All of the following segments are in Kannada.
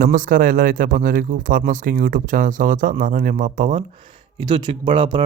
ನಮಸ್ಕಾರ ಎಲ್ಲ ರೈತ ಬಂಧುಗಳಿಗೂ ಫಾರ್ಮರ್ಸ್ ಕಿಂಗ್ ಯೂಟ್ಯೂಬ್ ಚಾನಲ್ ಸ್ವಾಗತ. ನಾನು ನಿಮ್ಮ ಪವನ್. ಇದು ಚಿಕ್ಕಬಳ್ಳಾಪುರ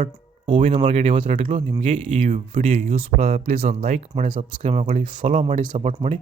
ಹೂವಿನ ಮಾರ್ಕೆಟ್ ಇವತ್ತು ರೇಟ್ಗಳು. ನಿಮಗೆ ಈ ವಿಡಿಯೋ ಯೂಸ್ಫುಲ್ ಆದರೆ ಪ್ಲೀಸ್ ಒಂದು ಲೈಕ್ ಮಾಡಿ, ಸಬ್ಸ್ಕ್ರೈಬ್ ಮಾಡ್ಕೊಳ್ಳಿ, ಫಾಲೋ ಮಾಡಿ, ಸಪೋರ್ಟ್ ಮಾಡಿ.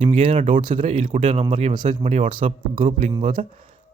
ನಿಮ್ಗೆ ಏನಾರು ಡೌಟ್ಸ್ ಇದ್ದರೆ ಇಲ್ಲಿ ಕೊಟ್ಟಿರೋ ನಂಬರ್ಗೆ ಮೆಸೇಜ್ ಮಾಡಿ. ವಾಟ್ಸಪ್ ಗ್ರೂಪ್ ಲಿಂಕ್ ಬರುತ್ತೆ,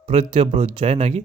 ಪ್ರತಿಯೊಬ್ಬರು ಜಾಯ್ನ್ ಆಗಿ.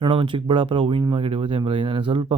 ನೋಡೋಣ, ಚಿಕ್ಕಬಳ್ಳಾಪುರ ಹೂವಿನ ಮಾರ್ಕೆಟ್ ಇವತ್ತು ನಾನು ಸ್ವಲ್ಪ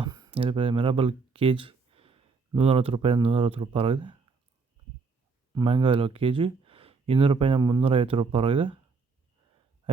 ಮೆರಾಬಲ್ ಕೆ ಜಿ 160 ರೂಪಾಯಿ 160 ರೂಪಾಯಿ ಆಗಿದೆ. ಮ್ಯಾಂಗೋ ಎಲ್ಲೋ ಕೆ ಜಿ 200 ರೂಪಾಯಿನ 350 ರೂಪಾಯಿ ಆಗಿದೆ.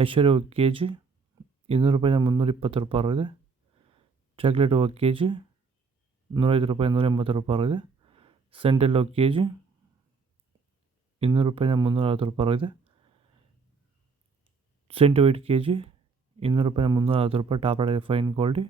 ಐಶ್ವರ್ಯ ಕೆ ಜಿ 200 ರೂಪಾಯಿನ 320 ರೂಪಾಯಿ ಆಗಿದೆ. ಚಾಕ್ಲೇಟ್ ಕೆ ಜಿ 105 ರೂಪಾಯಿ 180 ರೂಪಾಯಿ ಆಗಿದೆ. ಸೆಂಟೆಲ್ ಕೆ ಜಿ 200 ರೂಪಾಯಿನ 360 ರೂಪಾಯಿ ಆಗಿದೆ. ಸೆಂಟ್ ವೈಟ್ ಕೆ ಜಿ 200 ರೂಪಾಯಿನ 360 ರೂಪಾಯಿ. Top rate fine quality.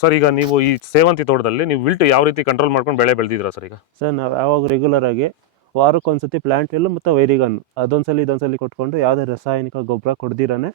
Sir, ಈಗ ನೀವು ಈ ಸೇವಂತಿ ತೋಟದಲ್ಲಿ ನೀವು ವಿಲ್ಟ್ ಯಾವ ರೀತಿ ಕಂಟ್ರೋಲ್ ಮಾಡ್ಕೊಂಡು ಬೆಳೆ ಬೆಳೆದಿದ್ದೀರಾ ಸರ್? ಈಗ ಸರ್, ನಾವು ಯಾವಾಗ ರೆಗ್ಯುಲರ್ ಆಗಿ ವಾರಕ್ಕೊಂದ್ಸತಿ ಪ್ಲಾಂಟ್ ಎಲ್ಲ ಮತ್ತು ವೈರಿಗನ್ ಅದೊಂದ್ಸಲಿ ಇದೊಂದ್ಸಲಿ ಕೊಟ್ಕೊಂಡು ಯಾವುದೇ ರಾಸಾಯನಿಕ ಗೊಬ್ಬರ ಕೊಡ್ದಿರಾನೆ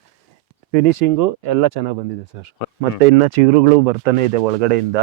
ಫಿನಿಶಿಂಗು ಎಲ್ಲ ಚೆನ್ನಾಗಿ ಬಂದಿದೆ ಸರ್. ಮತ್ತೆ ಇನ್ನ ಚಿಗುರುಗಳು ಬರ್ತಾನೆ ಇದೆ ಒಳಗಡೆಯಿಂದ.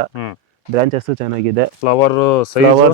ಬ್ರಾಂಚಸ್ ಚೆನ್ನಾಗಿದೆ. ಫ್ಲವರ್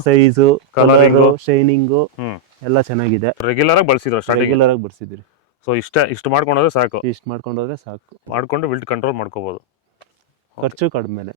ಸೈಜು, ಕಲರ್, ಶೈನಿಂಗು ಎಲ್ಲ ಚೆನ್ನಾಗಿದೆ. ರೆಗ್ಯುಲರ್ ಆಗಿ ಬಳಸಿದ್ರು ರೆಗ್ಯುಲರ್ ಆಗಿ ಬರ್ಸಿದ್ರಿ. ಸೊ ಇಷ್ಟು ಮಾಡ್ಕೊಂಡ್ರೆ ಸಾಕು. ಇಷ್ಟು ಮಾಡ್ಕೊಂಡೋದ್ರೆ ಸಾಕು. ಮಾಡ್ಕೊಂಡು ವಿಲ್ಟ್ ಕಂಟ್ರೋಲ್ ಮಾಡ್ಕೋಬಹುದು. ಖರ್ಚು ಕಡಿಮೆನೆ.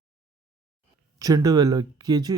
ಚೆಂಡು ಎಲ್ಲ ಕೆ ಜಿ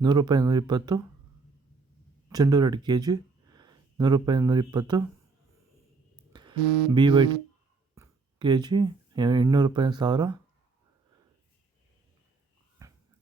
100 ರೂಪಾಯಿ 120. ಚೆಂಡು ರೆಡ್ ಕೆ ಜಿ 100 ರೂಪಾಯಿ 120. ಬಿ ವೈಟ್ ಕೆ ಜಿ 800 ರೂಪಾಯಿ 1000.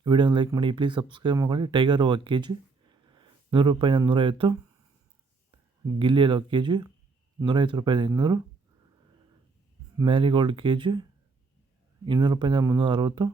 ವಿಡಿಯೋನ ಲೈಕ್ ಮಾಡಿ, ಪ್ಲೀಸ್ ಸಬ್ಸ್ಕ್ರೈಬ್ ಮಾಡಿ. ಟೈಗರ್ ಹೂವು ಕೆ ಜಿ 100 ರೂಪಾಯಿನ 150. ಗಿಲ್ಲಿ ಎಲ್ಲ ಕೆ ಜಿ 150 ರೂಪಾಯಿ 200. ಮ್ಯಾರಿಗೋಲ್ಡ್ ಕೆ ಜಿ 200 ರೂಪಾಯಿನ 360.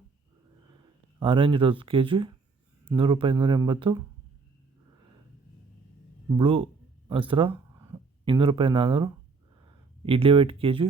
ಆರೆಂಜ್ ರೋಸ್ ಕೆ ಜಿ 100 ರೂಪಾಯಿ 180. ಬ್ಲೂ ಹಸ್ರ 200 ರೂಪಾಯಿ 400. ಇಡ್ಲಿ ವೈಟ್ ಕೆ ಜಿ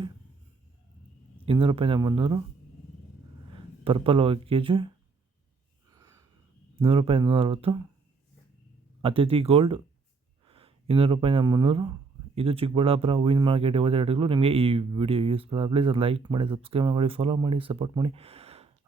200 ರೂಪಾಯಿನ 300. ಪರ್ಪಲ್ ಕೆ ಜಿ 100 ರೂಪಾಯಿ 160. ಅತಿಥಿ ಗೋಲ್ಡ್ 200 ರೂಪಾಯಿನ 300. ಇದು ಚಿಕ್ಕಬಳ್ಳಾಪುರ ಹೂವಿನ ಮಾರ್ಕೆಟ್ ಇವತ್ತು ರೇಟ್ಗಳು. ನಿಮಗೆ ಈ ವಿಡಿಯೋ ಯೂಸ್ಫುಲ್ ಪ್ಲೀಸ್ ಲೈಕ್ ಮಾಡಿ, ಸಬ್ಸ್ಕ್ರೈಬ್ ಮಾಡಿ, ಫಾಲೋ ಮಾಡಿ, ಸಪೋರ್ಟ್ ಮಾಡಿ.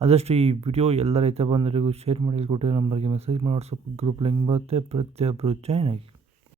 ಆದಷ್ಟು ಈ ವಿಡಿಯೋ ಎಲ್ಲ ರೈತ ಬಂಧುಗಳಿಗೂ ಶೇರ್ ಮಾಡಿ. ಕೊಟ್ಟಿರೋ ನಂಬರ್ಗೆ ಮೆಸೇಜ್ ಮಾಡಿ. ವಾಟ್ಸಪ್ ಗ್ರೂಪ್ ಲಿಂಕ್ ಬರುತ್ತೆ, ಪ್ರತಿಯೊಬ್ಬರು ಜಾಯ್ನ್ ಆಗಿ.